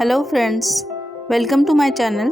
Hello friends, welcome to my channel.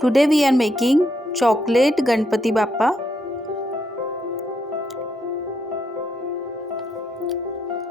Today we are making chocolate Ganpati bappa.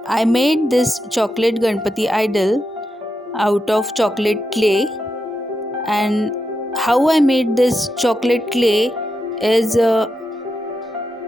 I made this chocolate Ganpati idol out of chocolate clay, and how I made this chocolate clay is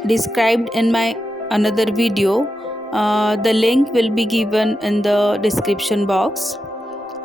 described in my another video. The link will be given in the description box.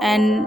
And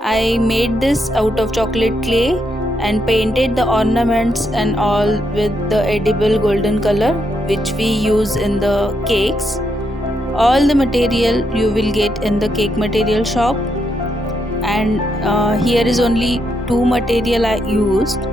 I made this out of chocolate clay and painted the ornaments and all with the edible golden color which we use in the cakes. All the material you will get in the cake material shop, and here is only two material I used.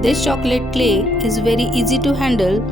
This chocolate clay is very easy to handle,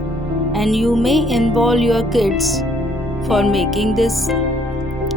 and you may involve your kids for making this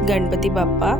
Ganpati Bappa.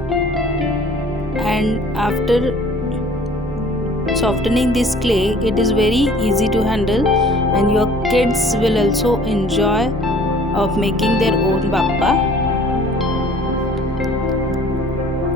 And after softening this clay, it is very easy to handle, and your kids will also enjoy of making their own Bappa.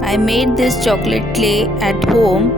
I made this chocolate clay at home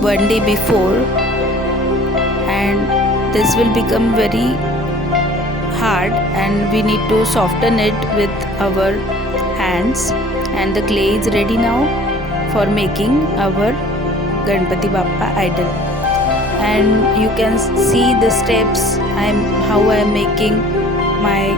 one day before, and this will become very hard and we need to soften it with our hands, and the clay is ready now for making our Ganpati Bappa idol. And you can see the steps how I am making my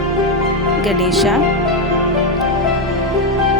Ganesha.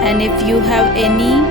And if you have any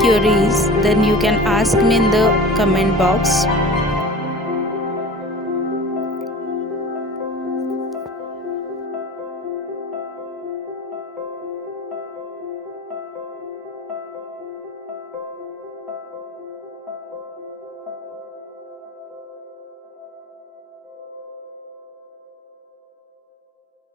queries, then you can ask me in the comment box.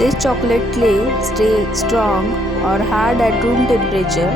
This chocolate clay stay strong or hard at room temperature,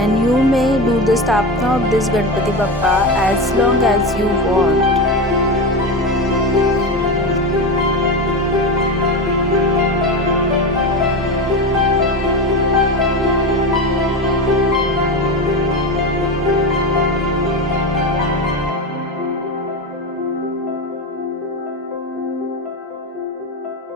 and you may do the sthapna of this Ganpati Bappa as long as you want.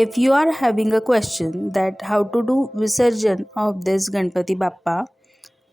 If you are having a question that how to do Visarjan of this Ganpati Bappa,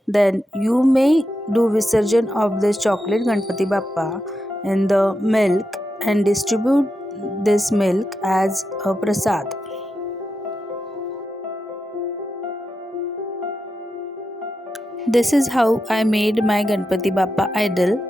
then you may do Visarjan of this chocolate Ganpati Bappa in the milk and distribute this milk as a prasad. This is how I made my Ganpati Bappa idol,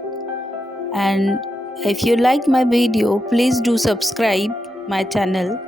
and if you like my video, please do subscribe my channel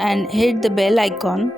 and hit the bell icon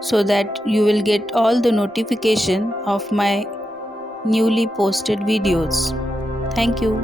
so that you will get all the notification of my newly posted videos. Thank you.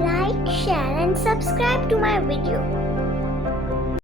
Like, share and subscribe to my video.